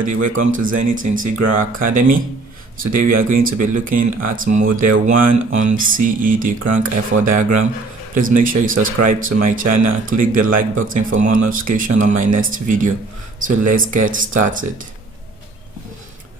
everybody, welcome to Zenith Integral Academy. Today we are going to be looking at model 1 on CED crank F4 diagram. Please make sure you subscribe to my channel and click the like button for more notification on my next video. So let's get started.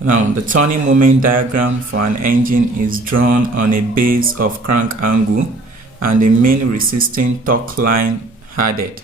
Now the turning moment diagram for an engine is drawn on a base of crank angle and the main resisting torque line added.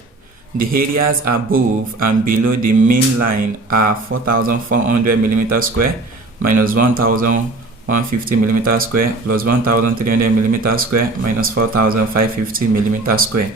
The areas above and below the main line are 4,400 mm square minus 1,150 mm square plus 1,300 mm square minus 4,550 mm square.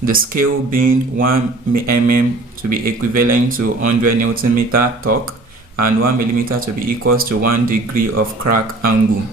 The scale being 1 mm to be equivalent to 100 Nm torque and 1 mm to be equals to 1 degree of crank angle.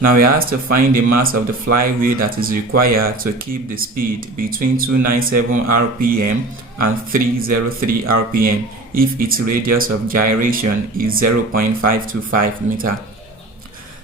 Now we are asked to find the mass of the flywheel that is required to keep the speed between 297 rpm and 303 rpm if its radius of gyration is 0.525 meter.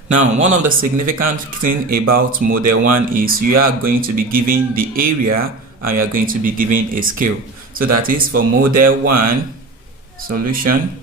Now, one of the significant things about model 1 is you are going to be given the area and you are going to be given a scale. So that is for model 1 solution.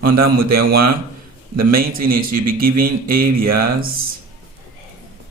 Under model 1, the main thing is you'll be given areas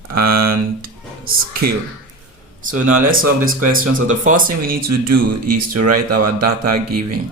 and scale. So now let's solve this question. So the first thing we need to do is to write our data given.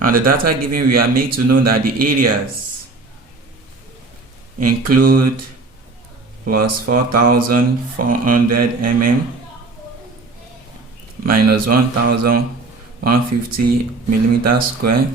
And the data given, we are made to know that the areas include plus 4,400 mm minus 1,150 mm square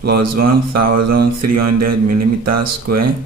plus 1,300 mm square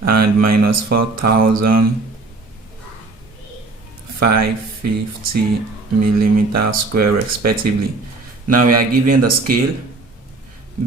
and minus 4,550 mm square respectively. Now we are given the scale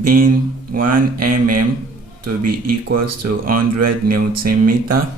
being 1 mm to be equals to 100 Nm,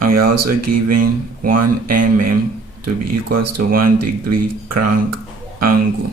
and we are also given 1 mm to be equals to 1 degree crank angle.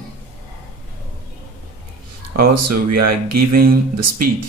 Also, we are given the speed.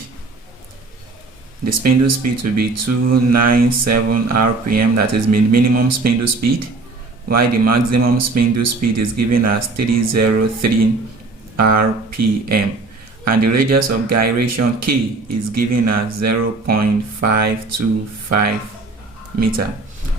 The spindle speed to be 297 rpm, that is minimum spindle speed, while the maximum spindle speed is given as 303 rpm, and the radius of gyration K is given as 0.525 meter.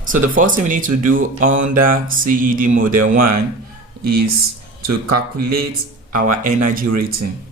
So the first thing we need to do under CED model 1 is to calculate our energy rating.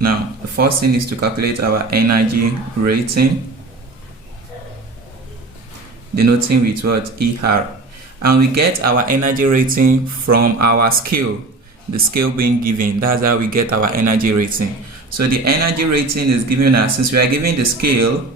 Now, the first thing is to calculate our energy rating, denoting with what? ER. And we get our energy rating from our scale, the scale being given. That's how we get our energy rating. So the energy rating is given us, since we are given the scale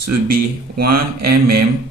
to be 1 mm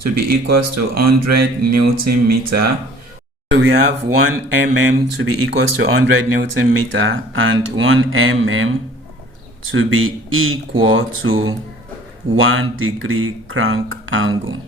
to be equals to 100 Newton meter. So we have 1 mm to be equals to 100 Newton meter and 1 mm to be equal to 1 degree crank angle.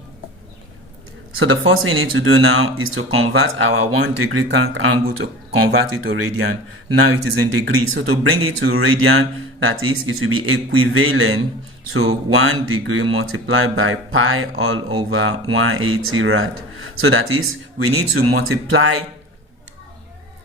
So the first thing we need to do now is to convert our 1 degree crank angle to convert it to radian. Now it is in degrees, so to bring it to radian, that is, it will be equivalent to 1 degree multiplied by pi all over 180 rad. So that is, we need to multiply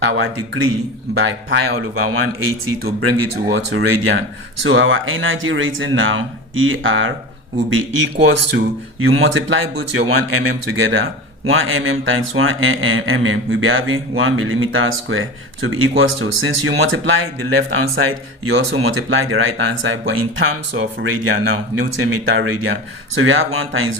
our degree by pi all over 180 to bring it to what? To radian. So our energy rating now, ER, will be equals to, you multiply both your 1 mm together, 1 mm times 1 mm will be having 1 mm square to be equals to, since you multiply the left hand side, you also multiply the right hand side, but in terms of radian now, Newton meter radian. So we have 1 times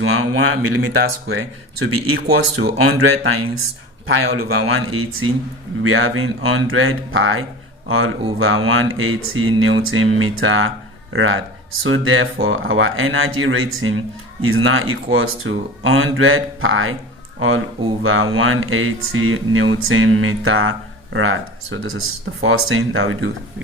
1 mm square to be equals to 100 times pi all over 180, we'll be having 100 pi all over 180 Newton meter rad. So therefore our energy rating is now equals to 100 pi all over 180 Newton meter rad. So this is the first thing that we do. We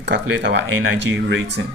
calculate our energy rating.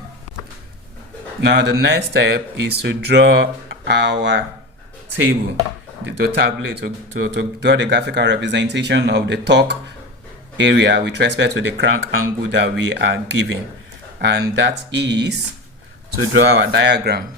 Now the next step is to draw our table, to tabulate, to draw the graphical representation of the torque area with respect to the crank angle that we are given, and that is to draw our diagram.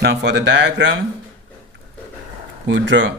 Now for the diagram, we'll draw.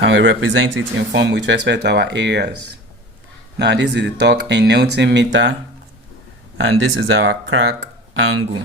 And we represent it in form with respect to our areas. Now this is the torque in Newton meter, and this is our crack angle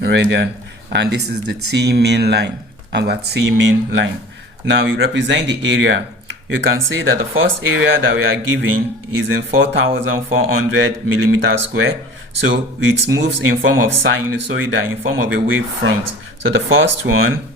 in radian, and this is the T mean line, our T mean line. Now we represent the area. You can see that the first area that we are giving is in 4,400 millimeters square. So it moves in form of sinusoidal, in form of a wave front. So the first one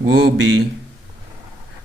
will be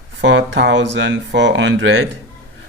4,400,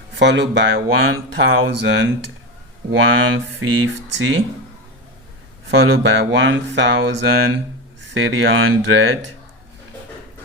followed by 1,150, followed by 1,300,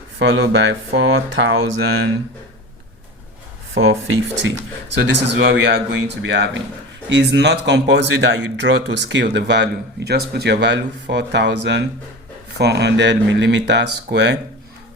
followed by 4,450. So this is what we are going to be having. It's not compulsory that you draw to scale the value. You just put your value 4,400 millimeters square.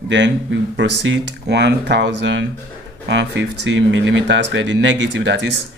Then we proceed 1,150 millimeters square. The negative, that is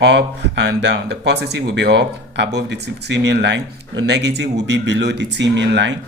up and down. The positive will be up above the T mean line. The negative will be below the T mean line.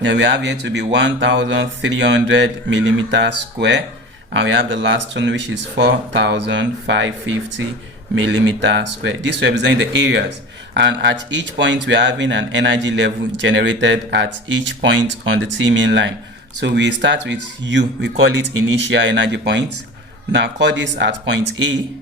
Then we have here to be 1,300 millimeters square, and we have the last one, which is 4,550 millimeters square. This represents the areas, and at each point we are having an energy level generated at each point on the T mean line. So we start with U, we call it initial energy point. Now call this at point A,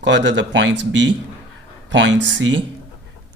call that the point B, point C,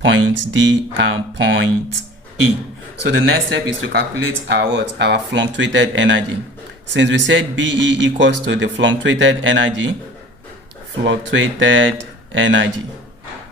point D, and point E. So the next step is to calculate our fluctuated energy. Since we said BE equals to the fluctuated energy,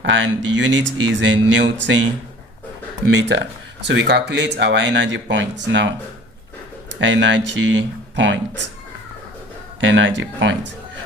and the unit is in Newton meter. So we calculate our energy points now. Energy point.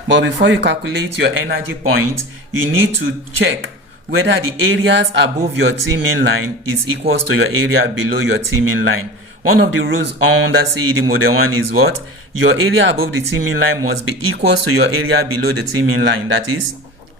But before you calculate your energy point, you need to check whether the areas above your T mean line is equals to your area below your T mean line. One of the rules under CED Model 1 is what? Your area above the T mean line must be equals to your area below the T mean line. That is,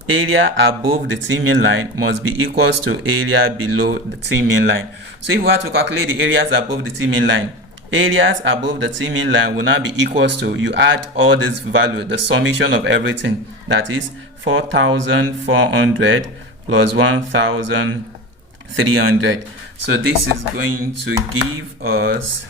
area above the T mean line must be equals to area below the T mean line. So if we have to calculate the areas above the T mean line, areas above the T mean line will now be equals to, you add all this value, the summation of everything, that is 4,400 plus 1,300. So this is going to give us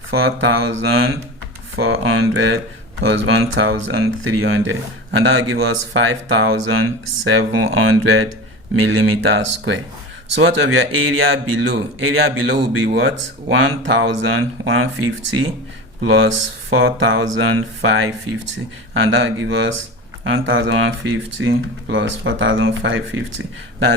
4,400 plus 1,300, and that will give us 5,700 millimeters square. So what of your area below? Area below will be what? 1,150 plus 4,550, and that will give us 1,150 plus 4,550. That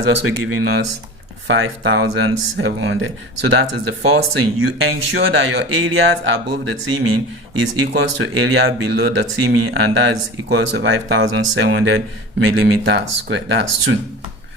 is also giving us 5,700. So that is the first thing. You ensure that your areas above the T mean is equals to area below the T mean, and that is equals to 5,700 millimeters square. That's 2.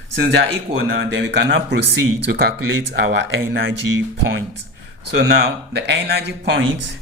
Since they are equal now, then we can now proceed to calculate our energy point. So now the energy point,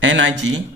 energy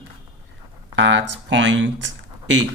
at point A.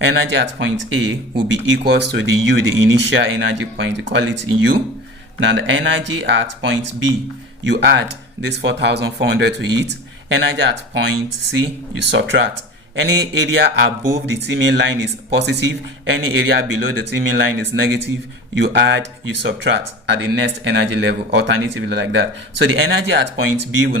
Energy at point A will be equals to the U, the initial energy point. We call it U. Now the energy at point B, you add this 4,400 to it. Energy at point C, you subtract. Any area above the T mean line is positive, any area below the T mean line is negative. You add, you subtract at the next energy level, alternatively like that. So the energy at point B will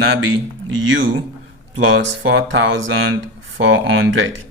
now be U plus 4,400.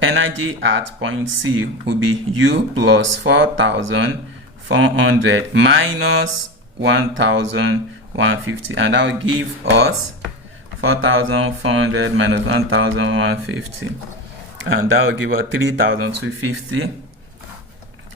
Energy at point C will be U plus 4,400 minus 1,150, and that will give us 4,400 minus 1,150, and that will give us 3,250.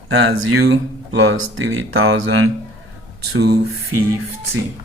That's U plus 3,250.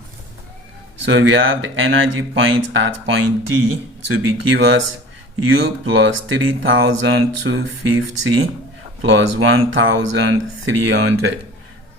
So we have the energy point at point D to be give us U plus 3,250 plus 1,300,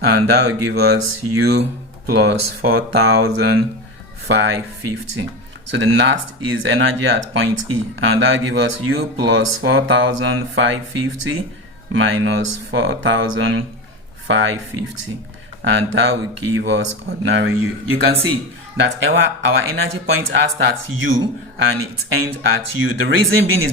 and that will give us U plus 4,550. So the last is energy at point E, and that will give us U plus 4,550 minus 4,550, and that will give us ordinary U. You can see that our energy point starts at U and it ends at U. The reason being is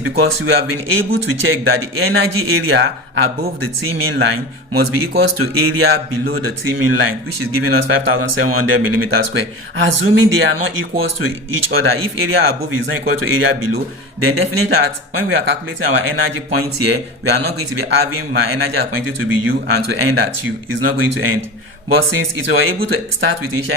because we have been able to check that the energy area above the T mean line must be equals to area below the T mean line, which is giving us 5,700 millimeters square. Assuming they are not equals to each other, if area above is not equal to area below, then definitely that when we are calculating our energy point here, we are not going to be having my energy at point U to be U and to end at U. It's not going to end. But since it were able to start with initial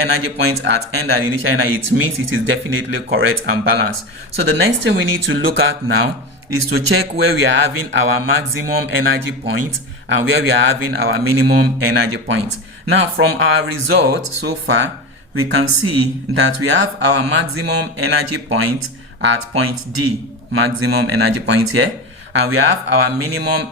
energy point at end at initial energy, it means it is definitely correct and balanced. So the next thing we need to look at now is to check where we are having our maximum energy point and where we are having our minimum energy point. Now from our results so far, we can see that we have our maximum energy point at point D, maximum energy point here, and we have our minimum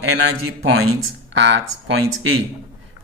energy point at point A,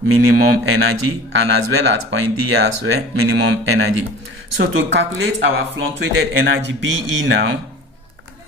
minimum energy, and as well as point D as well, minimum energy. So to calculate our fluctuated energy BE now,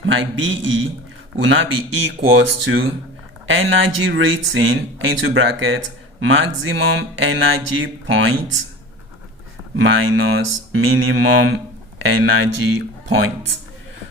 my BE will now be equals to energy rating into bracket maximum energy point minus minimum energy point.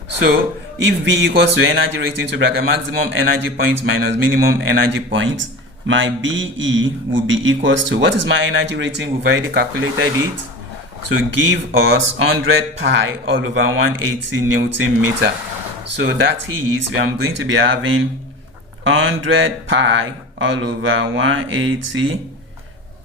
So if B equals to energy rating into bracket maximum energy point minus minimum energy point, my BE will be equals to, what is my energy rating? We've already calculated it to give us 100 pi all over 180 Newton meter. So that is, I'm going to be having 100 pi all over 180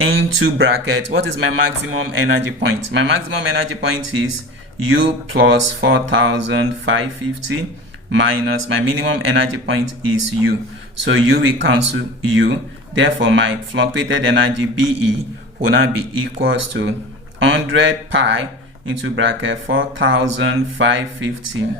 into bracket, what is my maximum energy point? My maximum energy point is U plus 4,550 minus my minimum energy point is U. So U will cancel U. Therefore, my fluctuated energy BE will now be equals to 100 pi into bracket 4,550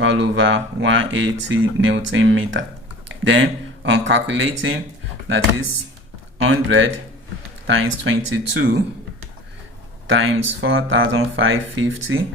all over 180 Newton meter. Then on calculating, that is 100 times 22 times 4,550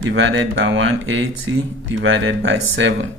divided by 180 divided by 7.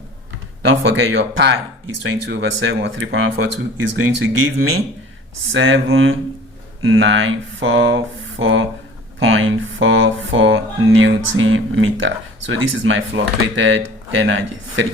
Don't forget your pi is 22 over 7 or 3.142 is going to give me 7944.44 Newton meter. So this is my fluctuated energy 3.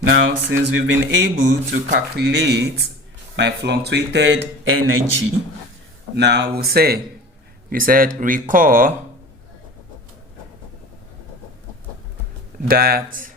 Now, since we've been able to calculate my fluctuated energy, now we said recall that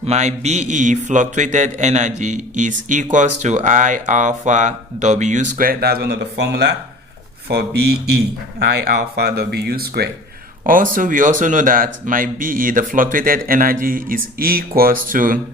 my BE fluctuated energy is equals to I alpha W squared. That's one of the formula for BE, I alpha W squared. Also, we also know that my BE, the fluctuated energy, is equals to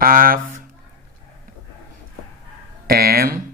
half mW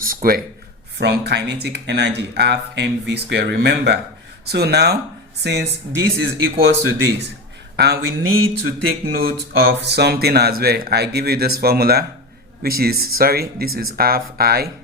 squared from kinetic energy, half mv squared. Remember, so now since this is equals to this, and we need to take note of something as well, I give you this formula, which is, this is half I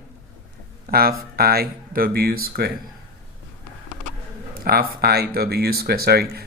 W squared. Half I W squared,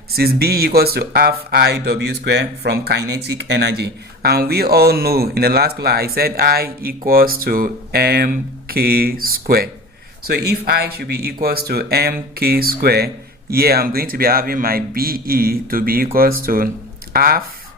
since B equals to half I W squared from kinetic energy. And we all know in the last class I said I equals to mk squared. So if I should be equals to mk squared, I'm going to be having my BE to be equals to half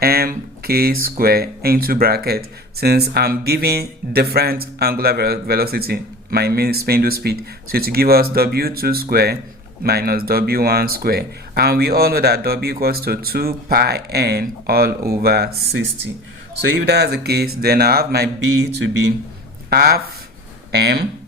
mk squared into bracket, since I'm giving different angular velocity, my mean spindle speed, so to give us W2 squared minus W1 squared, and we all know that W equals to 2 pi n all over 60. So if that's the case, then I have my B to be half m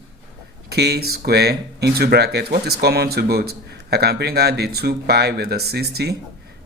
k squared into bracket, what is common to both? I can bring out the 2 pi with the 60,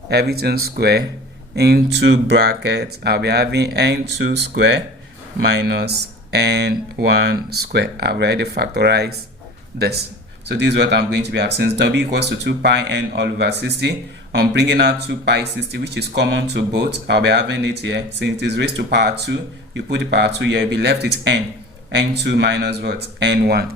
everything square, into bracket, I'll be having n2 square minus n1 square. I've already factorized this. So this is what I'm going to be having. Since W equals to 2 pi n all over 60, I'm bringing out 2 pi 60, which is common to both. I'll be having it here. Since it is raised to power 2, you put the power 2 here, you'll be left with n. n2 minus what? n1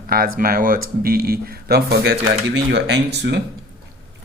as my what? BE. Don't forget, you are giving your n2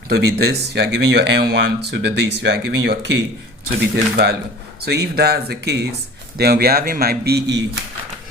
to be this, you are giving your n1 to be this, you are giving your k to be this value. So if that's the case, then we're having my BE.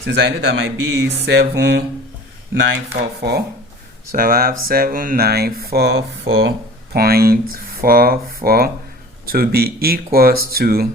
Since I know that my BE is 7944, so I have 7944.44 to be equals to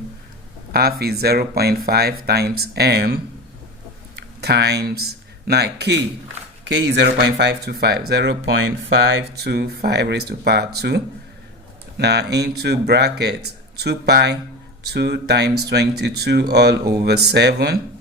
half is 0.5 times m times, now k is 0.525, 0.525 raised to power 2, now into bracket 2 pi 2 times 22 all over 7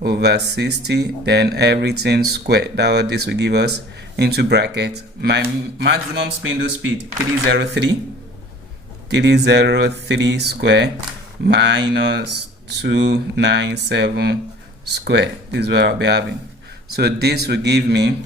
over 60, then everything squared. That what this will give us, into bracket my maximum spindle speed 303 square minus 297 square. This is what I'll be having. So this will give me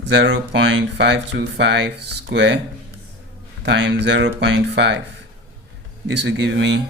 0.525 square times 0.5. This will give me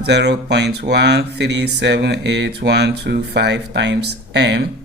0.1378125 times m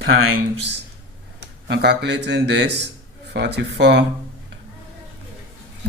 times, I'm calculating this, 44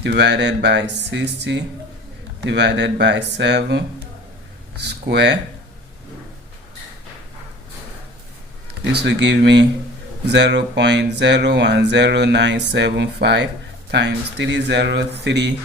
divided by 60 divided by 7 square. This will give me 0.010975 times 303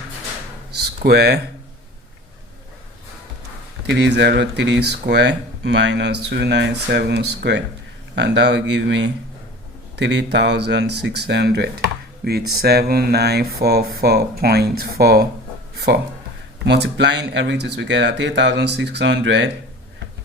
square, 303 square minus 297 square, and that will give me 3600 with 7944.44. Multiplying everything together, 3600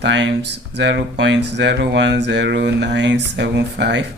times 0.010975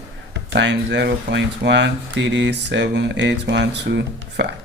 times 0.1378125.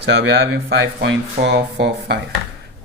So I'll be having 5.445.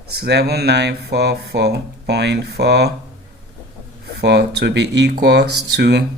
7944.44 to be equals to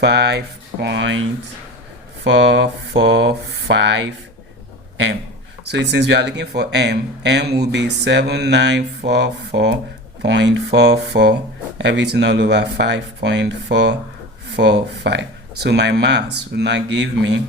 5.445 m. So since we are looking for m will be 7944.44, everything all over 5.445. So my mass will now give me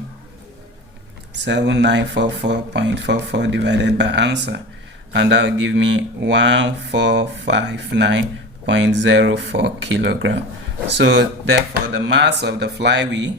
7944.44 divided by answer, and that will give me 1459.04 kilogram. So therefore the mass of the flywheel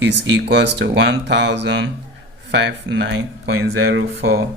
is equals to 1059.04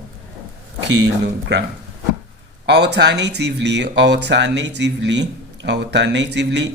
kilogram. Alternatively,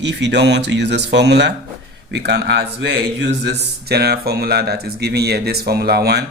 if you don't want to use this formula, we can as well use this general formula that is given here, this formula 1.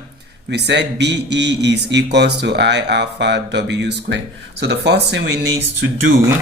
We said BE is equals to I alpha W squared. So the first thing we need to do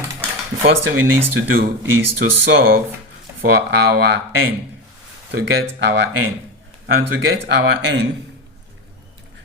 is to solve for our n, to get our n. And to get our n,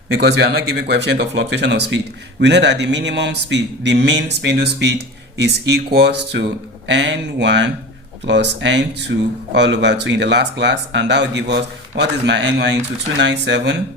because we are not given coefficient of fluctuation of speed, we know that the minimum speed, the mean spindle speed, is equals to n1 plus n2 all over 2 in the last class, and that will give us, what is my n1 into 297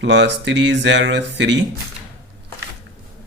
plus 303,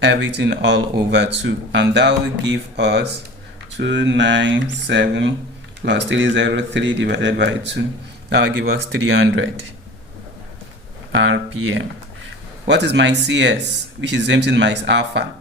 everything all over 2, and that will give us 297 plus 303 divided by 2. That will give us 300 rpm. What is my CS, which is the same thing as alpha?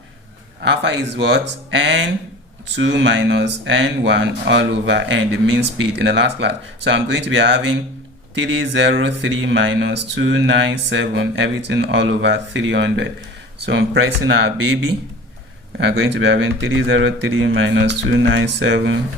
Alpha is what? n2 minus n1 all over n, the mean speed in the last class. So I'm going to be having 303 minus 297, everything all over 300. So I'm pressing our baby. We are going to be having 303 minus 297,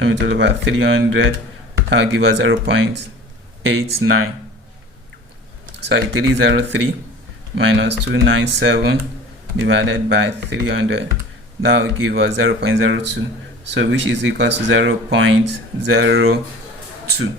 everything all over 300. That will give us 0.89. Sorry, 303 minus 297 divided by 300. That will give us 0.02. So which is equal to 0.02,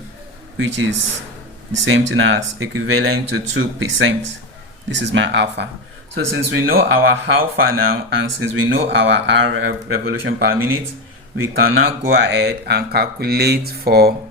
which is the same thing as equivalent to 2%. This is my alpha. So since we know our alpha now, and since we know our R revolution per minute, we can now go ahead and calculate for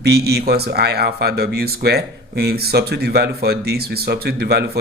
B equals to I alpha W square. We substitute the value for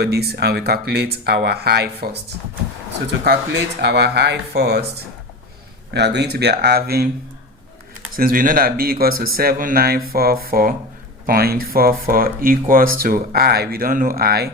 this, and we calculate our high first. So to calculate our high first, we are going to be having Since we know that B equals to 7944.44 equals to I, we don't know I,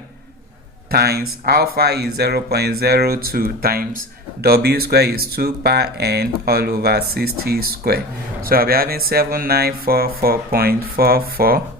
times alpha is 0.02 times W square is 2 pi n all over 60 square. So I'll be having 7944.44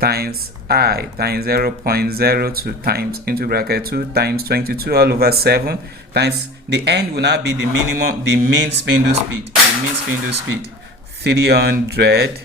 times I times 0.02 times into bracket 2 times 22 all over 7 times the end will now be the minimum, the mean spindle speed, 300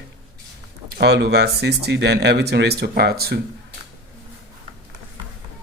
all over 60, then everything raised to power 2.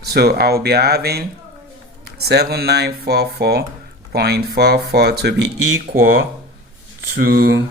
So I'll be having 7944.44 to be equal to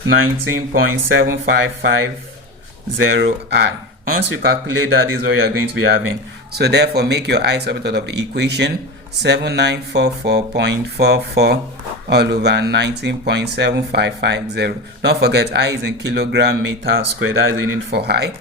19.7550 I. Once you calculate that, this is what you are going to be having. So therefore, make your I subset of the equation 7944.44 all over 19.7550. Don't forget, I is in kilogram meter square. That is the unit for I.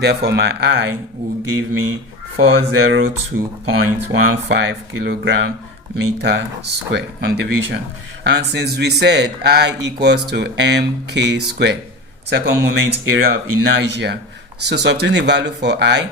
Therefore, my I will give me 402.15 kilogram meter square on division. And since we said I equals to mk square, second moment area of inertia, so substituting the value for I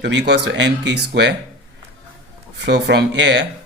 to be equals to mk square. So from here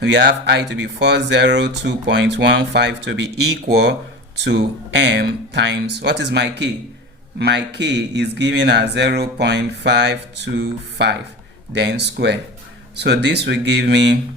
we have I to be 402.15 to be equal to m times, what is my k? My k is given as 0.525, then square. So this will give me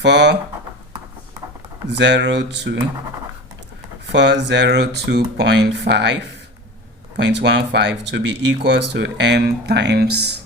402.15 to be equals to m times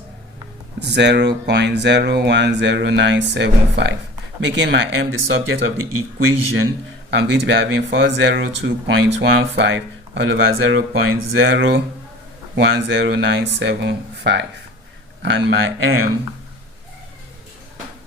0.010975. Making my m the subject of the equation, I'm going to be having 402.15 all over 0.010975, and my m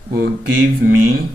will give me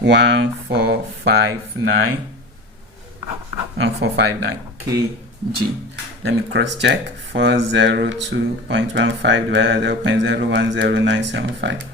1459 kg. Let me cross check. 402.15 divided by 0.010975.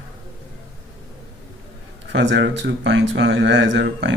402.1 divided by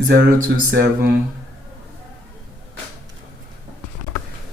0.027.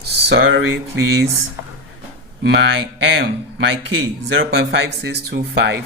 Sorry, please. My m, my k, 0.5625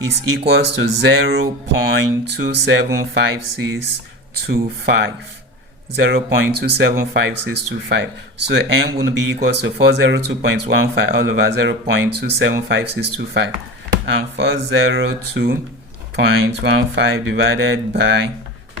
is equals to 0.275625. 0.275625. So m will be equals to 402.15 all over 0.275625, and 402.15 divided by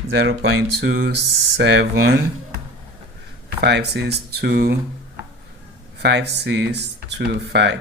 0.275625,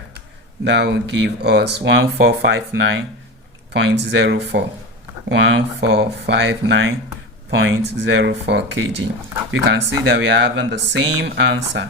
that will give us 1459.04 kg. You can see that we are having the same answer.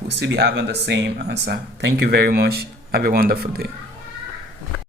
We'll still be having the same answer. Thank you very much. Have a wonderful day.